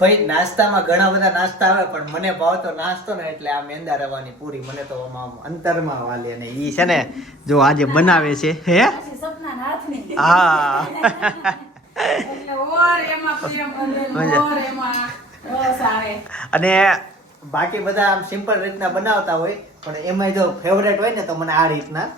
ભાઈ નાસ્તામાં ઘણા બધા નાસ્તા આવે પણ મને ભાવતો નાસ્તો ને એટલે આ મેંદા રવાની પૂરી મને તો આમ અંતરમાં વાલી અને ઈ છે ને જો આજે બનાવે છે હે હા અને બાકી બધા આમ સિમ્પલ રીતના બનાવતા હોય પણ એમાં જો ફેવરેટ હોય ને તો મને આ રીતના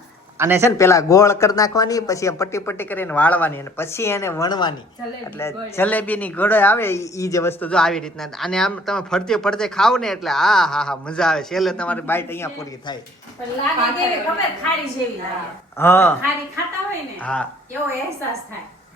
અને છે ને પેલા ગોળ કરી નાખવાની પછી પટ્ટી પટ્ટી કરીને વાળવાની અને પછી એને વણવાની એટલે જલેબીની ગોળો આવે ઈ જે વસ્તુ જો આવી રીતના અને આમ તમે ફરતે ફરતે ખાવ ને એટલે હા હા હા મજા આવે છેલ્લે તમારી બાઈટ અહીંયા પૂરી થાય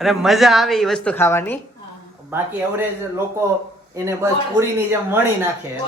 અને મજા આવે એ વસ્તુ ખાવાની બાકી એવરેજ લોકો એને બસ પૂરીની જેમ વણી નાખે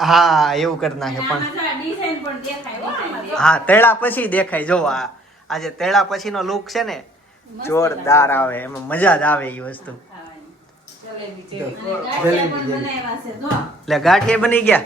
હા એવું કરી નાખે પણ હા તેડા પછી દેખાય જો આજે તેડા પછી નો લુક છે ને જોરદાર આવે એમાં મજા જ આવે એ વસ્તુ એટલે ગાંઠિયા બની ગયા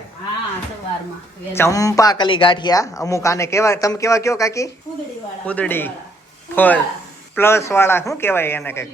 ચંપા કલી ગાંઠિયા અમુક આને કેવા તમે કેવા કયો કાકી કુદડી ફોલ પ્લસ વાળા શું કેવાય એને કઈક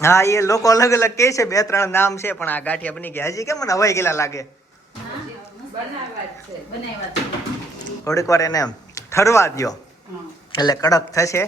હા એ લોકો અલગ અલગ કે છે 2-3 નામ છે પણ આ ગાંઠિયા બની ગયા હજી કેમ મને હવાઈ ગયેલા લાગે થોડીક વાર એને ઠરવા દ્યો એટલે કડક થશે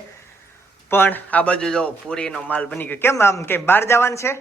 પણ આ બાજુ જો પૂરીનો માલ બની ગયો કેમ આમ કે બહાર જવાનું છે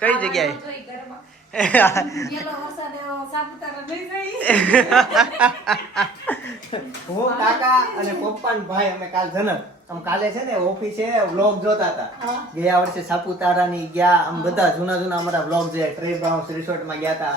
કઈ જગ્યાએ હું કાકા અને પપ્પા ને ભાઈ અમે કાલ જનક આમ કાલે છે ને ઓફિસે વ્લોગ જોતા હતા ગયા વર્ષે સાપુતારાની ગયા આમ બધા જૂના અમારા વ્લોગ જે ટ્રેસ હાઉસ રિસોર્ટ માં ગયા હતા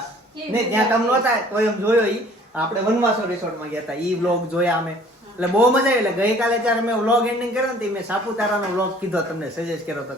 ને ત્યાં તમે નહોતા તો એમ જોયો ઈ આપણે વનવાસો રિસોર્ટ માં ગયા હતા ઈ વ્લોગ જોયા અમે એટલે બહુ મજા આવી એટલે ગઈકાલે જ્યારે મેં વ્લોગ એન્ડિંગ કર્યો ને મેં સાપુતારાનો વ્લોગ કીધો તમને સજેસ્ટ કર્યો હતો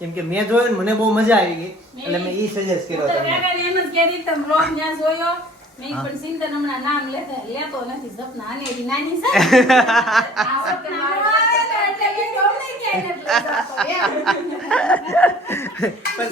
કેમ કે મેં જોયું ને મને બહુ મજા આવી ગઈ એટલે મેં ઈ સજેસ્ટ કર્યો પણ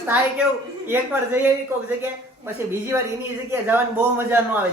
તારે કેવું એકવાર જઈ આવી કોઈક જગ્યાએ પછી બીજી વાર એની જગ્યાએ જવાની બહુ મજા ન આવે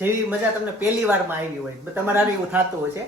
જેવી મજા તમને પહેલી વારમાં આવી હોય તમારે એવું થતું હશે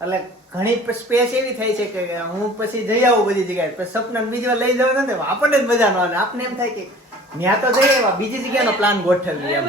એટલે ઘણી સ્પેસ એવી થઈ છે કે હું પછી જઈ આવું બધી જગ્યાએ પછી સપના બીજી વાર લઈ જવું ને આપણને જ મજા ન આવે આપને એમ થાય કે ત્યાં તો જઈ આવ્યા બીજી જગ્યાનો પ્લાન ગોઠવીએ એમ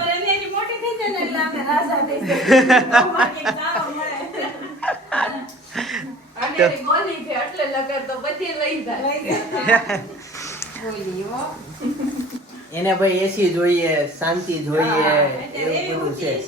એને ભાઈ એસી જોઈએ શાંતિ જોઈએ એવું બધું છે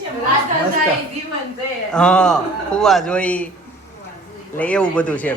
હા કુવા જોઈ એટલે એવું બધું છે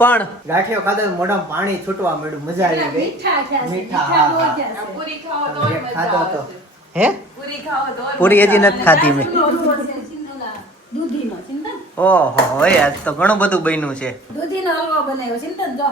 પણ ગાંઠિયો ખાધો મોઢામાં પાણી છૂટવા મળ્યું મજા આવી ગઈ મીઠા ખાધો તો હે પૂરી હજી નથી ખાધી મેં ઓહો આજ તો ઘણું બધું બન્યું છે દૂધીનો હલવો બનાવ્યો ચિંતન જો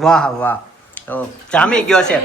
વાહ વાહ તો જામી ગયો છે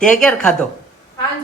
તે ક્યારે ખાધો અહીંયા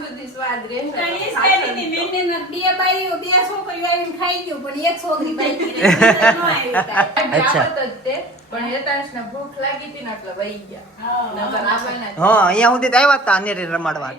સુધી આવ્યા હતા અનેરી રમાડવા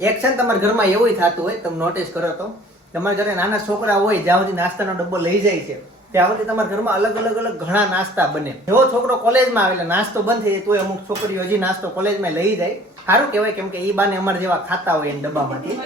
એક છે તમારા ઘરમાં એવું થતું હોય તમે નોટિસ કરો તો તમારા ઘરે નાના છોકરા હોય જ્યાં સુધી નાસ્તાનો ડબ્બો લઈ જાય છે ત્યાં સુધી તમારા ઘરમાં અલગ અલગ ઘણા નાસ્તા બને જો છોકરો કોલેજમાં આવે એટલે નાસ્તો બંધ થઈ જાય તોય અમુક છોકરીઓ હજી નાસ્તો કોલેજમાં લઈ જાય સારું કહેવાય કેમ કે ઈ બાને અમારા જેવા ખાતા હોય એને ડબ્બામાંથી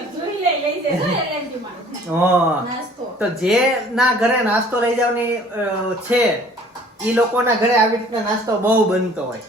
તો જે ના ઘરે નાસ્તો લઈ જવાની છે ઈ લોકોના ઘરે આવી રીતના નાસ્તો બહુ બનતો હોય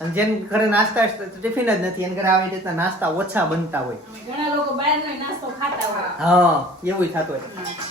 અને જેન ઘરે નાસ્તા ટિફિન જ નથી એને ઘરે આવી રીતના નાસ્તા ઓછા બનતા હોય ઘણા લોકો બહારનો નાસ્તો ખાતા હોય હા એવું થતું હોય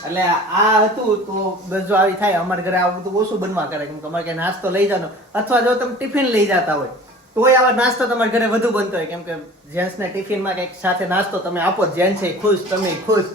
એટલે આ હતું તો બધું આવી થાય અમારા ઘરે આવું બધું ઓછું બનવા કરે કેમ કે અમારે કઈ નાસ્તો લઈ જવાનો અથવા જો તમે ટિફિન લઈ જતા હોય તોય આવા નાસ્તો તમારા ઘરે વધુ બનતો હોય કેમ કે જેન્ટ્સ ને ટિફિનમાં કઈક સાથે નાસ્તો તમે આપો જેન્ટ્સ ખુશ તમે ખુશ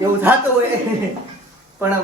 એવું થતું હોય પણ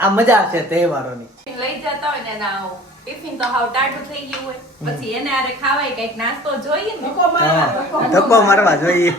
આ મજા છે તહેવારોની લઈ જતા હોય ને ના ટિફિન તો હાવ ટાઢું થઈ ગયું હોય પછી એને આરે ખાવાય કઈક નાસ્તો જોઈએ ને ધક્કો મારવા જોઈએ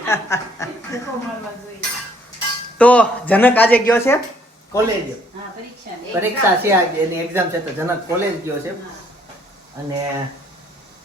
તો જનક આજે ગયો છે કોલેજ પરીક્ષા છે આજે એની એક્ઝામ છે તો જનક કોલેજ ગયો છે અને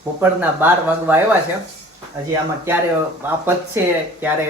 બપોરના 12 વાગવા આવ્યા છે હજી આમાં ક્યારે આ પતશે ક્યારે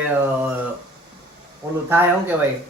ઓલું થાય શું કહેવાય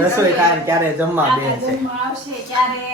રસોઈ થાય ને ક્યારે જમવા બેસે. જમવા આવશે ક્યારે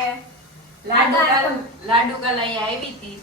લાડુ કાલ અહીંયા આવી હતી.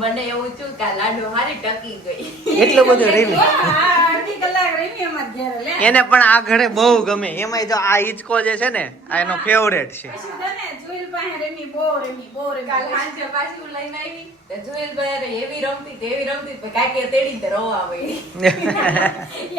મને એવું થયું કે આ લાડુ હારી ટકી ગઈ. એટલું બધું રેમી અડધી કલાક રમી અમાર ઘરે લે. એને પણ આ ઘરે બહુ ગમે. એમાંય જો આ હિંચકો જે છે ને આ એનો ફેવરેટ છે. પછી તને જોઈલ પાસે રમી બહુ રમી કાલ સાંજે પાછી હું લઈને આવી તો જોયેલભાઈ એવી રમતી તો કાકે તેડી તો રોવા આવી.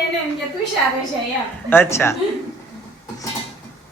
એને એમ કે તુષાર હશે એમ. અચ્છા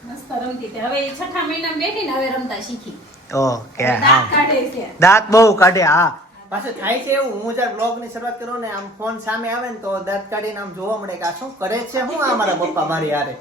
મસ્ત રમતી હતી. હવે 6ઠા મહિનામાં બેઠી ને હવે રમતા શીખી. ઓકે દાંત હા કાઢે છે. દાંત બહુ કાઢે. હા પાછું થાય છે એવું, હું જ્યારે બ્લોગ ની શરૂઆત કરું ને આમ ફોન સામે આવે ને તો દાંત કાઢીને આમ જોવા મળે કે આ શું કરે છે, શું આ મારા પપ્પા મારી હારે.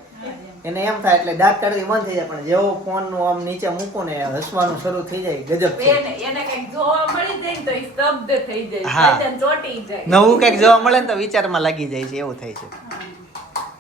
એને એમ થાય એટલે દાંત કાઢવી બંધ થઈ જાય, પણ જેવો ફોન નું આમ નીચે મૂકું ને હસવાનું શરૂ થઈ જાય. ગજબ છે. એને કઈક જોવા મળી જાય ને તો એ સ્તબ્ધ થઈ જાય. હા. એકદમ ચોંટી જાય. નવું કઈક જોવા મળે ને તો વિચારમાં લાગી જાય છે, એવું થાય છે.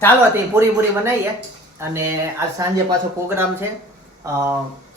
ચાલો તે પૂરી બનાવીએ અને આજ સાંજે પાછો પ્રોગ્રામ છે.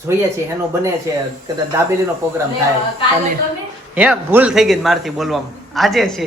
જોઈએ છે એનો બને છે કદાચ દાબેલીનો પ્રોગ્રામ થાય. કાલે અને તો ને હે ભૂલ થઈ ગઈ મારથી બોલવામાં. આજે છે.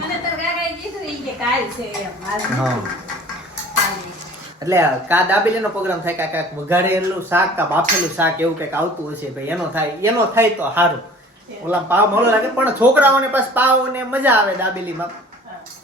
મને તો કાકાએ કીધું ઈ કે કાલ છે એમ. આજ હા. નથી. એટલે કા દાબેલીનો પ્રોગ્રામ થાય કાંઈક વઘારેલું શાક કા બાફેલું શાક એવું કંઈક આવતું હશે ભાઈ. એનો થાય તો સારું. ઓલા પાવ મોડો લાગે પણ છોકરાઓને પાસ પાવ ને મજા આવે દાબેલીમાં.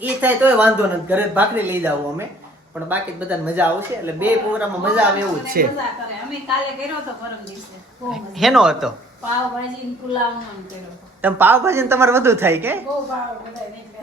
એ થાય તોય વાંધો નથી, ઘરે જ ભાખરી લઈ જાવ અમે, પણ બાકી બધાને મજા આવશે. એટલે બે પ્રોગ્રામમાં મજા આવે એવું જ છે. મજા કરે. અમે કાલે કર્યો તો પરમ દિવસે. બહુ મજા. હેનો હતો પાવભાજી ને પુલાવનો ને કર્યો તો. તમે પાવભાજી ને તમારે વધુ થાય કે બહુ ભાવ બધાને એટલે.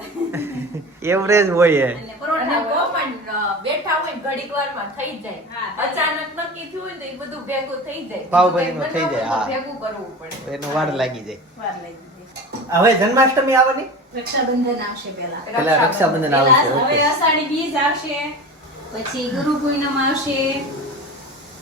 એવરેજ હોય. અને અને પરોઠા કો પણ બેઠા હોય ઘડીક વારમાં થઈ જાય. હા. અચાનક નક્કી થયું હોય તો એ બધું ભેગું થઈ જાય. પાવભાજીનું થઈ જાય, હા. ભેગું કરવું પડે. એનો વાર લાગી જાય. વાર લાગી જાય. હવે જન્માષ્ટમી આવવાની, રક્ષાબંધન આવશે પેલા. પેલા રક્ષાબંધન પેલા આવશે. હવે ઓકે. અષાઢી બીજ આવશે, પછી ગુરુ પૂર્ણિમા આવશે,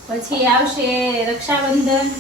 પછી આવશે રક્ષાબંધન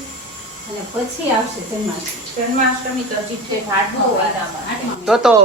અને પછી આવશે જન્માષ્ટમી. જન્માષ્ટમી તો જીતે આઠમો વારામાં. તો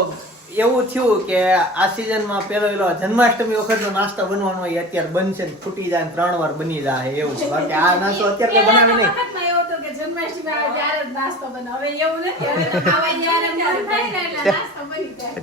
એવું થયું કે આ સિઝનમાં પેલો જન્માષ્ટમી વખતનો નાસ્તો બનવાનો હોય અત્યારે બનશે ને ફૂટી જાય ને 3 વાર બની જાય એવું. બાકી આ નાસ્તો અત્યારે કોઈ બનાવે નહીં. વખતમાં એવું હતું કે જન્માષ્ટમી આવે ત્યારે જ નાસ્તો બને. હવે એવું નથી. હવે તો ખાવા જ્યારે મન થાય ને એટલે નાસ્તો બની જાય.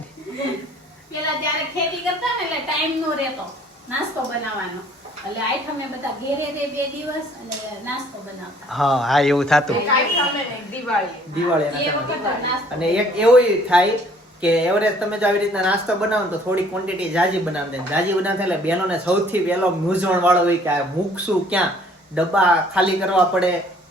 પેલા ત્યારે ખેતી કરતા ને એટલે ટાઈમ નો રહેતો નાસ્તો બનાવવાનો. એટલે આઈટમે બધા ઘેરે રે 2 દિવસ અને નાસ્તો બનાવતા. હા એવું થતું. એક આઠમે ને એક દિવાળી. દિવાળી એ વખત નાસ્તો. અને એક એવું થાય કે એવરેજ તમે જો આવી રીતના નાસ્તો બનાવો તો થોડી ક્વોન્ટિટી જાજી બનાવી દે. જાજી બનાવતા એટલે બહેનોને સૌથી પહેલો મૂંઝવણ વાળો હોય કે આ મૂકશું ક્યાં, ડબ્બા ખાલી કરવા પડે,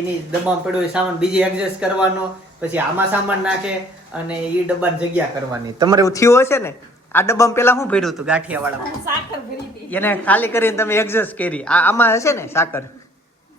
એની ડબ્બામાં પડ્યો હોય સામાન બીજી એડજસ્ટ કરવાનો, પછી આમાં સામાન નાખે અને એ ડબ્બાની જગ્યા કરવાની. તમારે એવું થયું હશે ને, આ ડબ્બામાં પેલા શું ભર્યું હતું ગાંઠિયા વાળામાં, સાકર ભરી હતી. એને ખાલી કરીને તમે એડજસ્ટ કરી. આમાં હશે ને સાકર,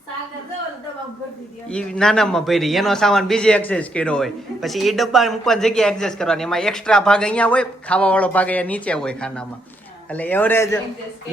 સાકર દો ડબ્બા ભરી દીધી. ઈ નાનામાં ભરી, એનો સામાન બીજે એડજસ્ટ કર્યો હોય, પછી એ ડબ્બા મૂકવાની જગ્યા એડજસ્ટ કરવાની. એમાં એક્સ્ટ્રા ભાગ અહીંયા હોય, ખાવા વાળો ભાગ અહીંયા નીચે હોય ખાનામાં. એટલે એવરેજ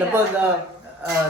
લગભગ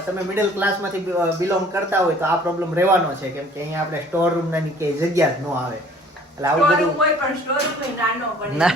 તમે મિડલ ક્લાસ માંથી બિલોંગ કરતા હોય તો આ પ્રોબ્લેમ રહેવાનો છે, કેમ કે અહીંયા આપણે સ્ટોર રૂમ નાની કે જગ્યા જ ન આવે. એટલે આવું સ્ટોર બધું રૂમ હોય પણ સ્ટોર રૂમ ય નાનો પડે. ના.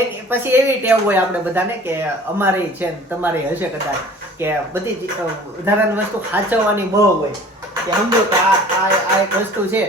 એક પછી એવી ટેવ હોય આપણે બધાને કે અમારે છે ને તમારે હશે કદાચ કે બધી વધારાની વસ્તુ સાચવવાની બહુ હોય કે સમજો કે આ એક વસ્તુ છે,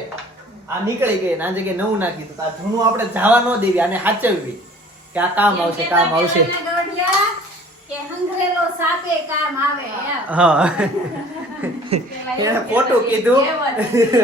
આ નીકળી ગઈ આ જગ્યાએ નવું નાખી દીધું, આ જૂનું આપણે જવા ન દેવી, આને સાચવવી કે આ કામ આવશે કામ આવશે. કે હંગરેલો સાપે કામ આવે એમ. હા એને ખોટું કીધું.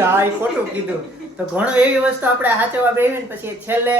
હા એ ખોટું કીધું. તો ઘણો એવી વસ્તુ આપણે સાચવવા બેવી ને પછી છેલ્લે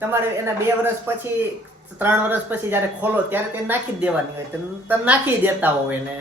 તમારે એના 2 વર્ષ પછી 3 વર્ષ પછી જયારે ખોલો ત્યારે તે નાખી જ દેવાની હોય. તમે નાખી દેતા હોય ને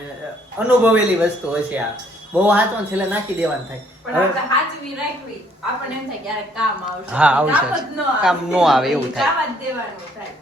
અનુભવેલી વસ્તુ હશે. આ બહુ હાચવાનું છેલ્લે નાખી દેવાનું થાય. પણ આપણે હાચવી રાખવી, આપણને એમ થાય ક્યારેક કામ આવશે. હા, આવશે. કામ જ ન આવે. કામ ન આવે એવું થાય. જવા જ દેવાનું થાય.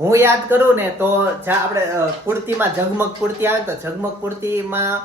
હું યાદ કરું ને તો આપણે પૂર્તિમાં ઝગમગ પૂર્તિ આવે તો ઝગમગ પૂર્તિમાં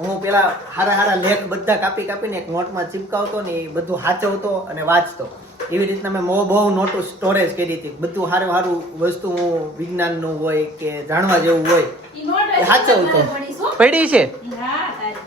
હું પેલા હારા લેખ બધા કાપીને એક નોટમાં ચીપકાવતો ને એ બધું સાચવતો અને વાંચતો. એવી રીતના મેં બહુ નોટો સ્ટોરેજ કરી હતી. બધું સારું વસ્તુ હું વિજ્ઞાનનું હોય કે જાણવા જેવું હોય ઈ નોટ એ સાચવતો. પડીશું. પડી છે. હા તારી.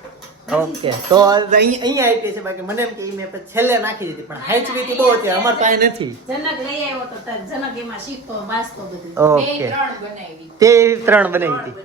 ઓકે તો અહીંયા આપી છે, બાકી મને એમ કે ઈ મેં પછી છેલ્લે નાખી દીધી, પણ હાચવીતી બહુ હતી. અમાર પાસે નથી. જનક લઈ આવ્યો તો તાર જનક એમાં શીખતો વાંચતો બધું. ઓકે 3 બનાવી. તે 3 બનાવી હતી.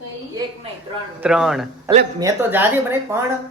તો ઈ એક નહીં 3. 3 એટલે મેં તો જાજી બનાવી, પણ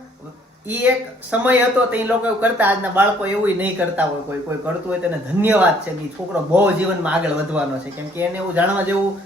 ઈ એક સમય હતો તો એ લોકો એવું કરતા. આજના બાળકો એવું નહીં કરતા હોય. કોઈ કરતું હોય તેને ધન્યવાદ છે. એ છોકરો બહુ જીવનમાં આગળ વધવાનો છે, કેમ કે એને એવું જાણવા જેવું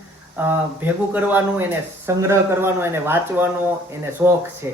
ભેગું કરવાનું, એને સંગ્રહ કરવાનો, એને વાંચવાનો એને શોખ છે.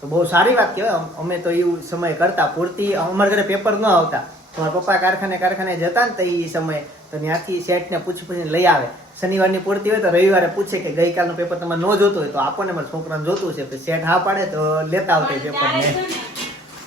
તો બહુ સારી વાત કહેવાય. અમે તો એવું સમય કરતા પૂરતી. અમારા ઘરે પેપર ન આવતા, મારા પપ્પા કારખાને જતા ને તો એ સમયે તો ત્યાંથી શેઠને પૂછીને લઈ આવે. શનિવારની પૂર્તિ હોય તો રવિવારે પૂછે કે ગઈકાલનું પેપર તમારે ન જોતું હોય તો આપો ને, મારા છોકરાને જોતું છે. તો શેઠ હા પાડે તો લેતા આવતા પેપર ને.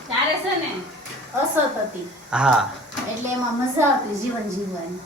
ત્યારે છે ને અસત હતી, હા, એટલે એમાં મજા આવતી જીવન જીવવાની.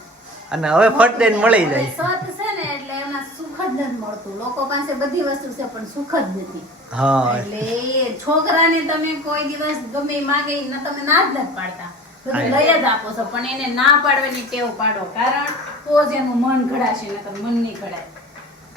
અને હવે ફટ દઈને મળી જાય. સત છે ને એટલે એમાં સુખ જ નથી મળતું. લોકો પાસે બધી વસ્તુ છે પણ સુખ જ નથી. હા, એટલે એ છોકરાને તમે કોઈ દિવસ ગમે એ માગે ને તમે ના જ નથી પાડતા, બધું લઈ જ આપો છો, પણ એને ના પાડવાની ટેવ પાડો, કારણ તો જ એનું મન ઘડાશે, નકર મન નહીં ઘડાય.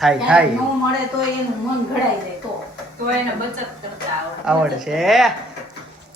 થાય ન મળે તો એનું મન ઘડાઈ જાય, તો એને બચત કરતા આવડે છે.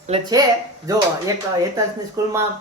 એટલે છે જો એક હેતસની સ્કૂલમાં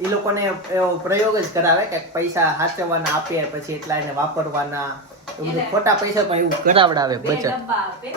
એ લોકોને એવો પ્રયોગ જ કરાવે કે પૈસા સાચવવાના આપે, પછી એટલા એને વાપરવાના, એવું બધું ખોટા પૈસા પણ એવું કરાવડાવે. બે બચત ડબ્બા આપે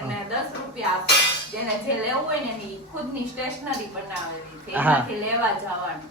અને 10 રૂપિયા આપે. જેને જે લેવું હોય ને એની ખુદની સ્ટેશનરી બનાવેલી છે, એનાથી લેવા જવાનું.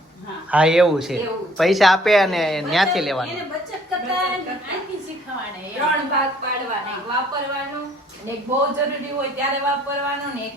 હા, એવું છે. પૈસા આપે અને ત્યાંથી એને લેવાનું. બચત કરતા આથી શીખવાડે. 3 ભાગ પાડવાના, એક વાપરવાનું, એક બહુ જરૂરી હોય ત્યારે વાપરવાનું ને એક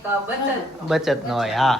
બચત ન હોય. હા,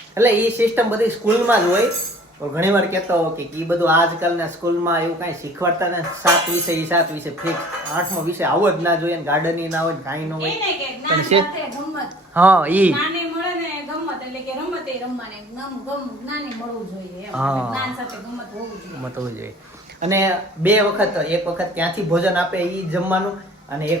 એટલે એ સિસ્ટમ બધી સ્કૂલમાં જ હોય. તો ઘણી વાર કહેતો કે ઈ બધું આજકાલના સ્કૂલમાં એવું કઈ શીખવાડતા ને. 7 વિષય 7 વિષય ફિક્સ, 8મો વિષય આવો જ ના જોઈએ, ગાર્ડનિંગ ના હોય, કાંઈ ન હોય. એને કે જ્ઞાન સાથે ગમ્મત. હા, ઈ જ્ઞાને મળે ને ગમ્મત, એટલે કે રમતે રમવાને જ્ઞાને મળવું જોઈએ એમ. હા. જ્ઞાન સાથે ગમ્મત હોવું જોઈએ. મતવું જોઈએ. અને 2 વખત, એક વખત ત્યાંથી ભોજન આપે ઈ જમવાનું, અને એક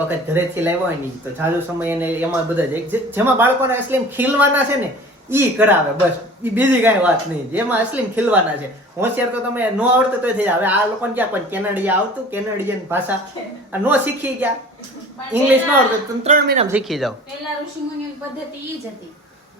વખત ઘરેથી લાવ્યો હોય ને તો જાજો સમય એને એમાં બધા જેમાં બાળકોને અસલીમ ખીલવાના છે ને ઈ કરાવે. બસ ઈ બીજી કઈ વાત નહીં, જેમાં અસલીમ ખીલવાના છે. હોશિયાર તો તમે નો આવડતો તો થઈ જાય. હવે આ લોકોને ક્યાં પણ કેનેડિયા આવતું, કેનેડિયન ભાષા નો શીખી ગયા, ઇંગ્લિશ ન આવડતું, તમે 3 મહિનામાં શીખી જાવ. પહેલા ઋષિ મુનિની પદ્ધતિ ઈ જ હતી.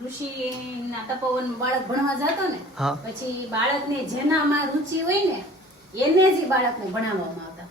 ઋષિના તપોવન બાળક ભણવા જતો ને, હા. પછી બાળકને જેનામાં રુચિ હોય ને એને જ ઈ બાળકને ભણાવવામાં આવતા.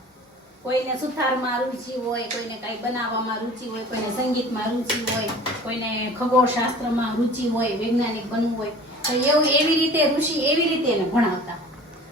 કોઈને સુથારમાં રુચિ હોય, કોઈને કઈ બનાવવામાં રુચિ હોય, કોઈને સંગીતમાં રુચિ હોય, કોઈને ખગોળશાસ્ત્રમાં રુચિ હોય, વૈજ્ઞાનિક બનવું હોય, તો એવું એવી રીતે ઋષિ એવી રીતે એને ભણાવતા.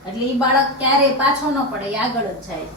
એટલે ઈ બાળક ક્યારેય પાછો ન પડે, એ આગળ જ જાય.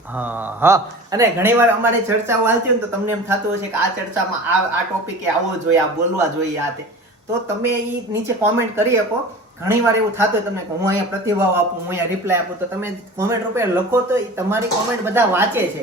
હા. અને ઘણીવાર અમારી ચર્ચાઓ હાલતી હોય ને તો તમને એમ થતું હશે કે આ ચર્ચામાં આ ટોપિક આવો જોઈએ, આ બોલવા જોઈએ, આ તે. તો તમે ઈ નીચે કોમેન્ટ કરી શકો. ઘણીવાર એવું થતું હોય તમને કે હું અહીંયા પ્રતિભાવ આપું, હું અહીંયા રિપ્લાય આપું, તો તમે કોમેન્ટ રૂપે લખો તો તમારી કોમેન્ટ બધા વાંચે છે.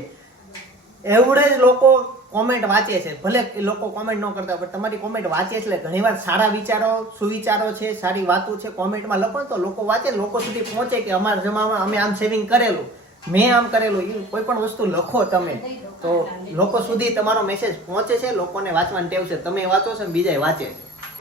એવડે જ લોકો કોમેન્ટ વાંચે છે. ભલે એ લોકો કોમેન્ટ ન કરતા પણ તમારી કોમેન્ટ વાંચે છે. એટલે ઘણીવાર સારા વિચારો, સુવિચારો છે, સારી વાતો છે, કોમેન્ટમાં લખો તો લોકો વાંચે, લોકો સુધી પહોંચે કે અમારા જમામાં અમે આમ સેવિંગ કરેલું, મેં આમ કરેલું. એ કોઈ પણ વસ્તુ લખો તમે તો લોકો સુધી તમારો મેસેજ પહોંચે છે, લોકોને વાંચવાની ટેવ છે. તમે વાંચો છો ને બીજા વાંચે.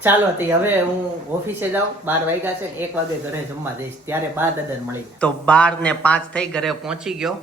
ચાલો તે હવે હું ઓફિસે જાઉં, 12 વાગ્યા છે, 1 વાગે ઘરે જમવા જઈશ, ત્યારે બા દાદા મળી. તો 12:05 થઈ, ઘરે પહોંચી ગયો.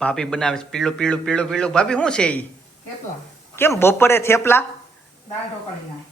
ભાભી બનાવે છે પીળું પીળું પીળું પીળું. ભાભી શું છે ઈ? કેમ બપોરે થેપલા? દાળ ઢોકળીના.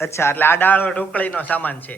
અચ્છા, એટલે આ દાળ ઢોકળીનો સામાન છે.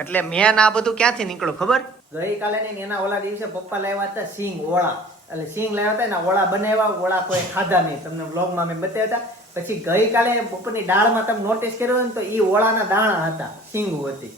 એટલે મેન આ બધું ક્યાંથી નીકળ્યું ખબર? ગઈકાલે ને એના ઓલા દિવસે પપ્પા લાવ્યા હતા સિંગ ઓળા. એટલે સિંગ લાવ્યા હતા ને ઓળા બનાવ્યા, ઓળા કોઈ ખાધા નહીં, તમને વ્લોગમાં મેં બતાવ્યા હતા. પછી ગઈકાલે બપોરની દાળમાં તમે નોટિસ કર્યો ને તો ઈ ઓળાના દાણા હતા, સિંગુ હતી.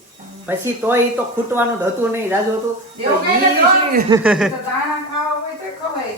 પછી તોય ઈ તો ખૂટવાનું જ હતું નહીં, રાજુ હતું. એવું કઈ નથી. તો દાણા ખાવા હોય તો ખવાય.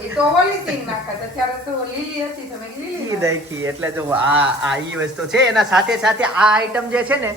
એ તો ઓલી સિંગ નાખત. અત્યારે તો લીલી હતી, તમે લીલી ઈ દેખી. એટલે જો આ ઈ વસ્તુ છે. એના સાથે સાથે આ આઈટમ જે છે ને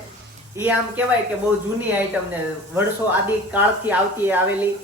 ઈ આમ કહેવાય કે બહુ જૂની આઈટમ ને વર્ષો આદિ કાળથી આવતી આવેલી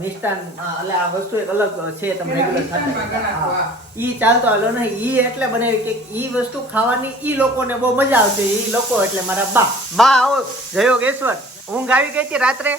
મિષ્ટાન. એટલે આ વસ્તુ એક અલગ છે, તમે રેગ્યુલર ખાતા. ઈ ચાલતો આલો ને ઈ એટલે બનાવી કે ઈ વસ્તુ ખાવાની ઈ લોકોને બહુ મજા આવતી. ઈ લોકો એટલે મારા બા આવો જયોગેશ્વર. ઊંઘ આવી ગઈ હતી રાત્રે?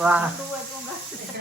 વાહ.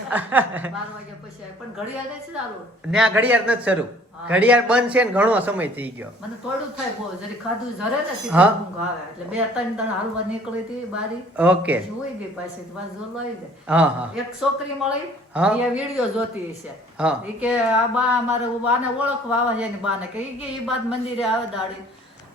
12 વાગ્યા પછી પણ ઘડિયાળ નથી ચાલુ. ત્યાં ઘડિયાળ નથી શરૂ, ઘડિયાળ બંધ છે ને ઘણો સમય થઈ ગયો. મને થોડું થાય બહુ, જરી ખાધું જરે ને સીધું હા. ઊંઘ આવે. એટલે 2-3 દાડા હાલવા નીકળી હતી બારી, ઓકે. જોઈ ગઈ પાછી વાત જોલો આવી ગઈ. હા. એક છોકરી મળી, હા. એ વિડીયો જોતી હશે. હા. ઈ કે આ બા અમારે બાને ઓળખવા આવે છે, એની બાને કે ઈ કે ઈ બાદ મંદિરે આવે દાડી.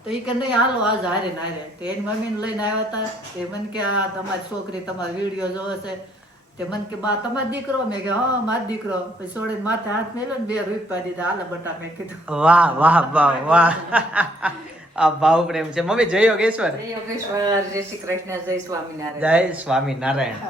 તો ઈ કે નહીં હાલો આજ હારે ના હારે. તો એની મમ્મીને લઈને આવ્યા હતા. એ મને કે આ તમારી છોકરી તમારો વિડીયો જોવે છે. તે મને કે બા તમારો દીકરો? મેં કે હા મારો દીકરો. પછી છોડીને માથે હાથ મેલ્યો ને 2 રૂપિયા દીધા. હાલે બટા, મેં કીધું. વાહ. આ ભાવ પ્રેમ છે. મમ્મી જય યોગેશ્વર. જય યોગેશ્વર, જય શ્રી કૃષ્ણ, જય સ્વામિનારાયણ. જય સ્વામિનારાયણ.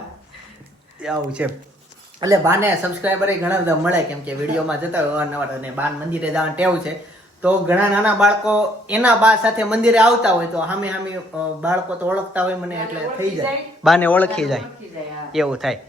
આવું છે એટલે બાને સબસ્ક્રાઈબર ઘણા બધા મળે, કેમ કે વિડીયોમાં જતા હોય અવારનવાર, અને બાન મંદિરે જવાનું ટેવ છે. તો ઘણા નાના બાળકો એના બા સાથે મંદિરે આવતા હોય તો સામે બાળકો તો ઓળખતા હોય મને, એટલે થઈ જાય બાને ઓળખી જાય એવું થાય.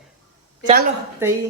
ચાલો તો ઈ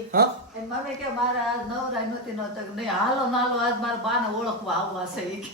મમ્મી કે મારે આજ નવરાય નહોતી નહોતો નહીં, હાલો નાલો આજ મારા બાને ઓળખવા આવવા છે ઈ કે.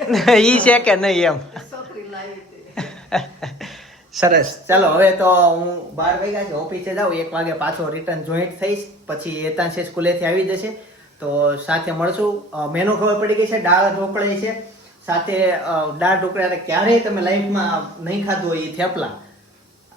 ઈ છે કે નહીં એમ. છોકરી લાવી હતી. સરસ. ચાલો હવે તો હું 12 વાગ્યા છે, ઓફિસે જાઉં, 1 વાગે પાછો રિટર્ન જોઈન્ટ થઈશ, પછી હેતાંશ સ્કૂલેથી આવી જશે તો સાથે મળશું. મેનુ ખબર પડી ગઈ છે, દાળ ઢોકળી છે, સાથે દાળ ઢોકળી ક્યારેય તમે લાઈફમાં નહીં ખાધું હોય એ થેપલા,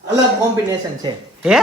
અલગ કોમ્બિનેશન છે. હે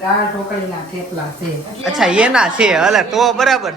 દાળ ઢોકળીના થેપલા છે. અચ્છા એના છે, અલે તો બરાબર.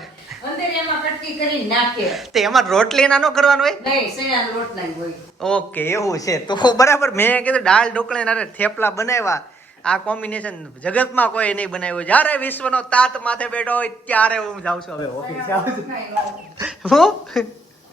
અંદર એમાં કટકી કરી નાખે. તે એમાં રોટલી ના નો કરવાનું હોય? નહીં, શેણાનો લોટ નહીં હોય. ઓકે એવું છે તો બરાબર. મેં કીધું દાળ ઢોકળી ના થેપલા બનાવ્યા, આ કોમ્બિનેશન જગતમાં કોઈ નહીં બનાવ્યું. જ્યારે વિશ્વનો તાત માથે બેઠો હોય ત્યારે હું જાઉં છું હવે ઓફિસ જાઉં છું. હું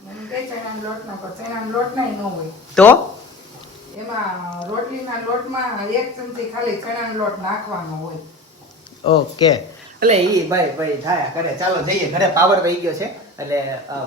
મને કે શેણાનો લોટ નાખો, શેણાનો લોટ નહીં ન હોય. તો એમાં રોટલીના લોટમાં 1 ચમચી ખાલી ચણાનો લોટ નાખવાનો હોય. ઓકે એટલે ઈ ભાઈ થાય કરે. ચાલો જઈએ ઘરે, પાવર વહી ગયો છે એટલે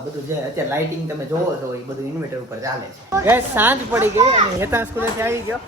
બધું જે અત્યારે લાઇટિંગ તમે જોવો છો એ બધું ઇન્વર્ટર ઉપર ચાલે છે. એ સાંજ પડી ગઈ અને હેતાંશ સ્કૂલેથી આવી ગયો.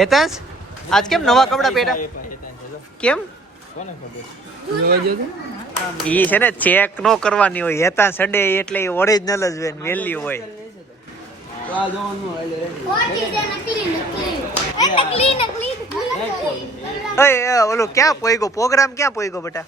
હેતાંશ આજ કેમ નવા કપડા પહેર્યા? કેમ? ઈ છે ને ચેક નો કરવાની હોય, હેતાંશ અડે એટલે ઓરિજિનલ જ હોય, વેલ્યુ હોય. ઓલું ક્યાં પોઈગો પ્રોગ્રામ, ક્યાં પોઈગો બેટા?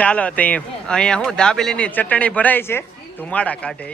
ચાલો તે અહીંયા હું દાબેલીની ચટણી ભરાય છે, ધુમાડા કાઢે,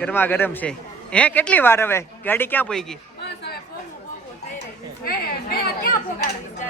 ગરમા ગરમ છે. હે કેટલી વાર હવે ગાડી ક્યાં પોઈગી?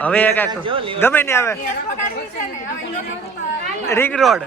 હવે ગમે ને આવે રિંગ રોડ.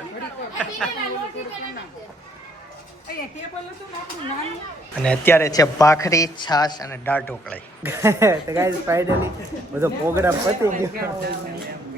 અને અત્યારે છે ભાખરી, છાશ અને દાળ ઢોકળી. તો ગાઈસ ફાઇનલી બધો પ્રોગ્રામ પતી ગયો.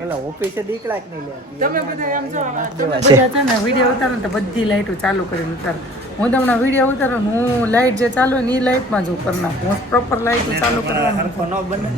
ઓલા ઓફિસે દીકડા કે નહીં લે? તમે બધા એમ જો તમે બધા છે ને વિડિયો ઉતારો ને તો બધી લાઈટો ચાલુ કરીને ઉતારો. હું તમને વિડિયો ઉતારું, હું લાઈટ જે ચાલુ હોય ને એ લાઈટમાં જ ઉપર નાખું. હું પ્રોપર લાઈટ ચાલુ કરવાનું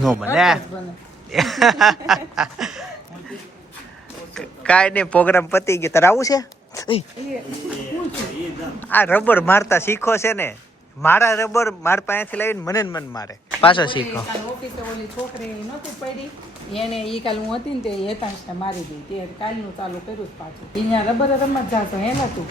નો બને. કાંઈ નહીં, પ્રોગ્રામ પતી ગયો. તારે આવું છે? આ રબર મારતા શીખો છે ને, મારા રબર મારા પાસેથી લઈને મને ને મન મારે. પાછો શીખો. ઓફિસે ઓલી છોકરી નહોતી પડી, એને ઈ કાલ હું હતી ને તે હેતાંશને મારી દી, તે કાલનું ચાલુ કર્યું જ પાછું. અહીંયા રબર રમત જાતો હે ને તું?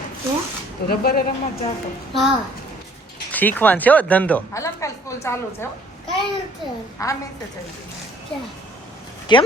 રબર રમત જાતો? શીખવાનું છે હો ધંધો. હાલ કાલ સ્કૂલ ચાલુ છે હો. હા મેસેજ આવી. કેમ?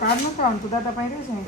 કાર નું કામ તું દાદા પાસે રહેશે ને?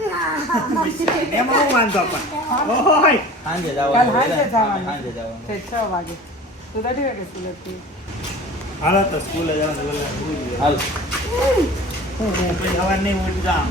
એમાં હું વાંધો પણ ઓય સાંજે કાલ જવાનું. હાજે જવાનું છે 6 વાગે. તું રેડી વાગે સ્કૂલેથી? હાલો તો સ્કૂલે જવાનું. હાલ પછી હવાર નહીં ઉઠ જામ.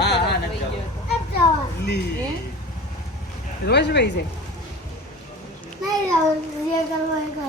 હા નથી. રોજ વહી જાય.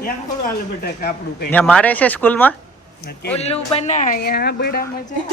એમ થોડું હાલે બેટા કાપડું કઈ. ત્યાં મારે છે સ્કૂલમાં. ઉલ્લુ બના યહાં બડા મજા.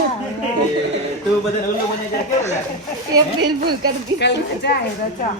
તું બધા ઓલું બને જા કેવું લાગે? એપ્રિલ ફૂલ કરી દી. કાલ જાય રજા.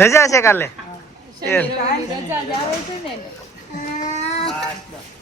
રજા છે કાલે? રજા જ આવે છે ને.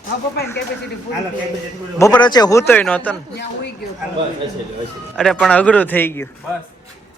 હા પપ્પાની કેપેસિટી હાલો પૂરી થઈ. કેબેજ પૂરું. બપોર વચ્ચે હું તોય નહોતો ને. ત્યાં ઉઈ ગયો. અરે પણ અઘરું થઈ ગયું. બસ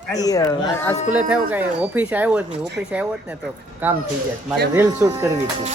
આ સ્કૂલે થયું કે ઓફિસ આવ્યો જ નહીં. ઓફિસ આવ્યો જ ને તો કામ થઈ જાય. મારે રીલ શૂટ કરવી હતી.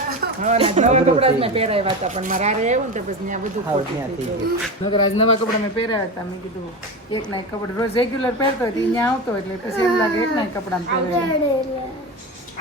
નવા કપડા મેં પહેરાવ્યા હતા પણ મારા હારે આવ્યું ને તો પછી ત્યાં બધું હાવ ખોટું ત્યાં થઈ થઈ ગયું. નકર આજ નવા કપડા મેં પહેર્યા હતા. મેં કીધું એક ના એક કપડા રોજ રેગ્યુલર પહેરતો હોય તો અહીંયા આવતો એટલે પછી એમ લાગે એક ના એક કપડા પહેર્યા.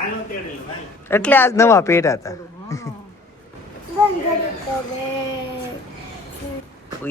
હાલો તેડેલું ભાઈ. એટલે આજ નવા પહેર્યા હતા.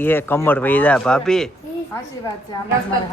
એ કમર વહી જાય ભાભી. સાચી વાત છે. આમાં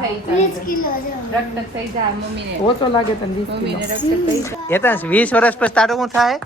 રક્ત થઈ જાય મમ્મીને. ઓછો લાગે તને 20 મમ્મીને કિલો. રક્ત થઈ જાય. એ તો 20 વર્ષ પછી તારું શું થાય?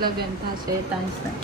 લગ્ન થશે તાંસના.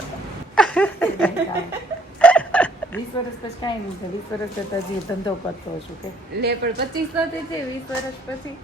20 વર્ષ પછી કાંઈ નહીં થાય. 20 વર્ષ કરતા હજી ધંધો કરતો હશું કે લે પણ 25 તો થઈ છે 20 વર્ષ પછી.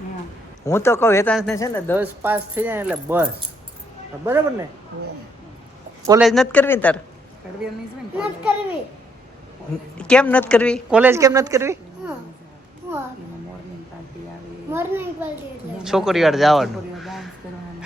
હા. હું તો કહું હેતાંશને છે ને 10 પાસ થઈ જાય એટલે બસ બરાબર ને. કોલેજ નથી કરવી ને તાર? કરવી નહીં છે ને? કેમ નથી કરવી કોલેજ કેમ નથી કરવી મોર્નિંગ પાર્ટી આવે મોર્નિંગ પાર્ટી એટલે છોકરીઓ હારે જવાનું ડાન્સ કરવાનું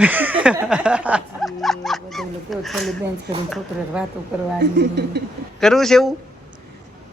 બધું લોકો છેલ્લે બેન્ચ કરીને છોકરીઓ વાતો કરવાની કરવું છે એવું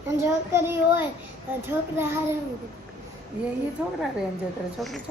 અને છોકરી હોય તો છોકરા હારે એ છોકરા એન્જોય કરે છોકરી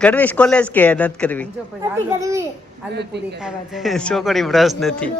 કરવી કોલેજ કે નથી કરવી જો પછી નથી કરવી આલુ પૂરી ખાવા જવાનું છોકરી બ્રશ નથી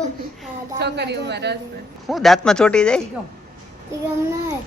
છોકરીઓમાં રસ હું દાંતમાં ચોટી જાય ગમ ના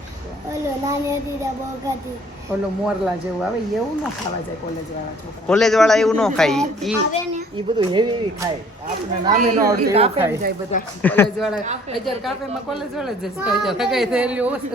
ઓલો નાની હતી ત્યાં બહુ ખાતી ઓલો મોરલા જેવું આવે એવું ન ખાવા જાય કોલેજ વાળા છોકરા કોલેજ વાળા એવું ન ખાય ઈ આવે ને ઈ બધું હેવી ખાય આપણે નામે ન આવડતું એવું કાપે ખાય જાય બધા કોલેજ વાળા અત્યારે કાપેમાં કોલેજ વાળા જ જશે કઈ થયેલી ઓછું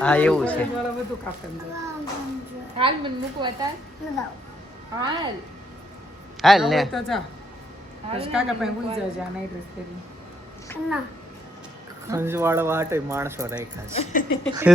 હા એવું છે કોલેજ વાળા બધું કાપે હાલ મને મૂકવા તાર લાવ હાલ હાલ ને તો જા પછી કાકા પાસે ભૂલી જાય આ નાઈટ ડ્રેસ પહેરી ના ખંજવાળો વાટો માણસો રાખ્યા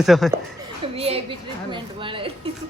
છે વીઆઈપી ટ્રીટમેન્ટ મળે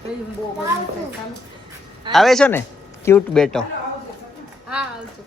કઈ બહુ ગરમી થાય ચાલો આવે છે ને ક્યુટ બેટો હા આવજો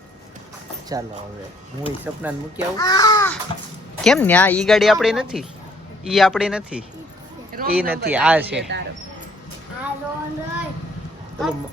ચાલો હવે હું ઈ સપનાને મૂકી આવું કેમ ન્યા ઈ ગાડી આપણી નથી ઈ આપણી નથી ઈ નથી આ છે આ રોન રોય પેલું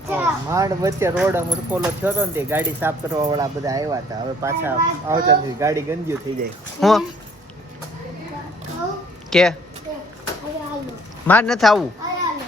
માંડ વચ્ચે રોડ મુરકોલો થયો તો ને તે ગાડી સાફ કરવા વાળા બધા આવ્યા હતા હવે પાછા આવતા નથી ગાડી ગંદી થઈ જાય હું કહું કે કે અરે હાલો માર નથી આવું અરે હાલો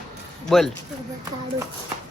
બોલ બતાડું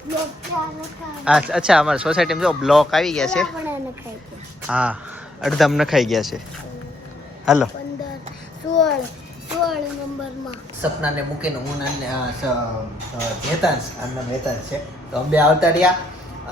બ્લોક ક્યાં નખાય અચ્છા અમારી સોસાયટીમાં જો બ્લોક આવી ગયા છે આપણે નખાય છે હા અડધામ નખાઈ ગયા છે હાલો 15 16 નંબરમાં સપનાને મૂકીને હું હેતાંશ આમના હેતાંશ છે તો અંબે આવતા રહ્યા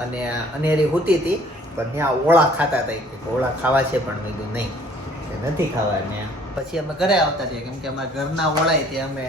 અને અનેરી હોતી હતી પણ ત્યાં ઓળા ખાતા હતા કે ઓળા ખાવા છે પણ મેં કીધું નહીં કે નથી ખાવા ત્યાં પછી અમે ઘરે આવતા રહ્યા કેમ કે અમારા ઘરના ઓળાય તે અમે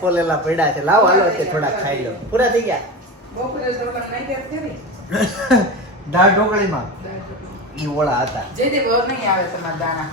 ફોલેલા પડ્યા છે લાવો હાલો તે થોડા ખાઈ લો પૂરા થઈ ગયા બપોરે સવારે નાઈટ ડ્રેસ કરી દાળ ઢોકળીમાં ઈ ઓળા હતા જે બહુ નહીં આવે તમારા દાણા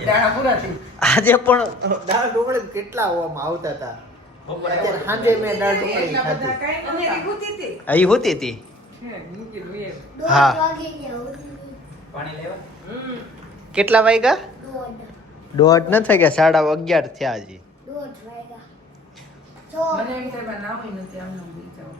દાણા પૂરા થઈ આજે પણ દાળ ઢોકળી કેટલા ઓવામાં આવતા હતા અત્યારે સાંજે મેં દાળ ઢોકળી ખાધી અહીં હોતી હતી હા. 2 વાગે ગયા કેટલા વાગ્યા 1:30 દોઢ ન થઈ ગયા 11:30 થયા હજી 1:30 વાગ્યા મને એમ થાય મારે નામ નથી આમ નામ ભૂલી જાઉં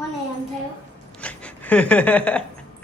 મને એમ થયું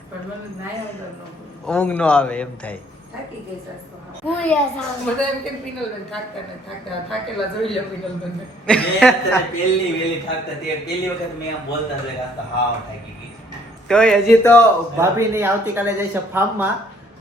પણ મને નાય વગર ન ભૂલું. ઊંઘ નો આવે એમ થાય થાકી ગઈ સાસ તો હા. હું યાદ આવે બધા એમ કે પિનલબેન થાકતા ને થાકેલા જોઈ લે પિનલબેન ને. પહેલી વેલી થાકતા તે પહેલી વખત મેં આમ બોલતા જોયા કે હાવ થાકી ગઈ તો હજી તો ભાભી ની આવતીકાલે જઈશે ફાર્મમાં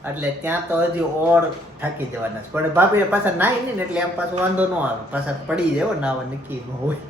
એટલે ત્યાં તો હજી ઓર થાકી જવાના છે પણ ભાભી પાછા નાઈ નહીં ને એટલે એમ પાછો વાંધો ન આવે પાછા પડી જાય નાવા નક્કી ન હોય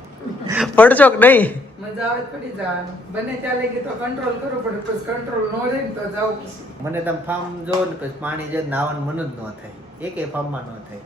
પડશો કે નહીં મજા આવે તો પડી જવાનું બને ત્યાં લઈ તો કંટ્રોલ કરવું પડે પછી કંટ્રોલ ન રહે ને તો જાવ પછી મને તમે ફાર્મ જો ને પછી પાણી જે નાવાનું મન જ ન થાય એકે ફાર્મમાં ન થાય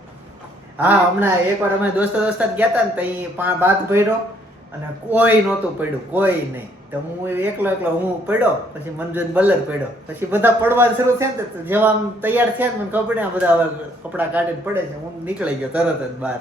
હા હમણાં એકવાર અમે દોસ્તો ગયા હતા ને તો અહીં બાદ ભર્યો અને કોઈ નહોતું પડ્યું કોઈ નહીં તો હું એકલો હું પડ્યો પછી મંજુન બલ્લર પડ્યો પછી બધા પડવા શરૂ થયા ને તો જેવા આમ તૈયાર થયા ને મને ખબર પડી આ બધા હવે કપડાં કાઢીને પડે છે હું નીકળી ગયો તરત જ બહાર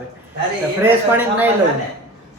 ફ્રેશ પાણી નહીં લઉં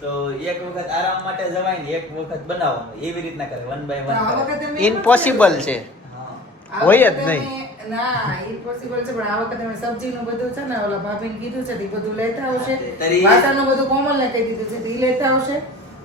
તો એક વખત આરામ માટે જવાય ને એક વખત બનાવવાનું એવી રીતના કરે 1 by 1 આ કરે વખતે મેં ઇમ્પોસિબલ છે હા આ હોય જ વખતે નહીં. મેં- ના impossible છે પણ આ વખતે મેં સબ્જીનું બધું છે ને ઓલા ભાભીને કીધું છે તો ઈ બધું લેતા આવશે તરી- વાસણનું બધું કોમલને કહી દીધું છે તો ઈ લેતા આવશે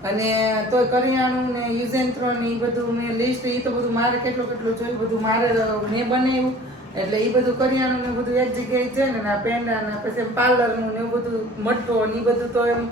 અને તોય કરિયાણું ને યુઝ એન્ડ થ્રો ને ઈ બધું મેં લિસ્ટ ઈ તો બધું મારે કેટલું જોયું બધું મારે મેં બનાવ્યું એટલે ઈ બધું કરિયાણું ને બધું એક જગ્યાએ છે ને આ પેંડા ને પછી પાર્લરનું ને એવું બધું મટકો ને ઈ બધું તો એમ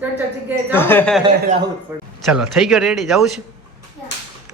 ચર્ચા જગ્યાએ જાઉં ચાલો થઈ ગયો રેડી જવું છે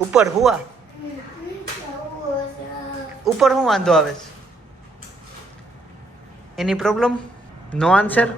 ઉપર હુવા ઉપર શું વાંધો આવે છે એની પ્રોબ્લેમ નો આન્સર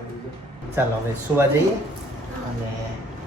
ચાલો હવે સુવા જઈએ અને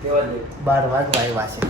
12 વાગવા આવ્યા છે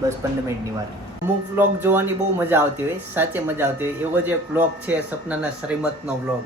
બસ 15 મિનિટની વાત અમુક વ્લોગ જોવાની બહુ મજા આવતી હોય સાચે મજા આવતી હોય એવો જે વ્લોગ છે સપનાના શ્રીમતનો વ્લોગ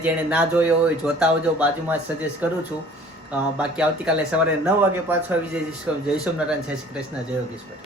જેણે ના જોયો હોય જોતા આવજો બાજુમાં સજેસ્ટ કરું છું બાકી આવતીકાલે સવારે 9 વાગે પાછો આવી જઈશ જય સોમનારાયણ જય શ્રી કૃષ્ણ જય યોગેશ્વર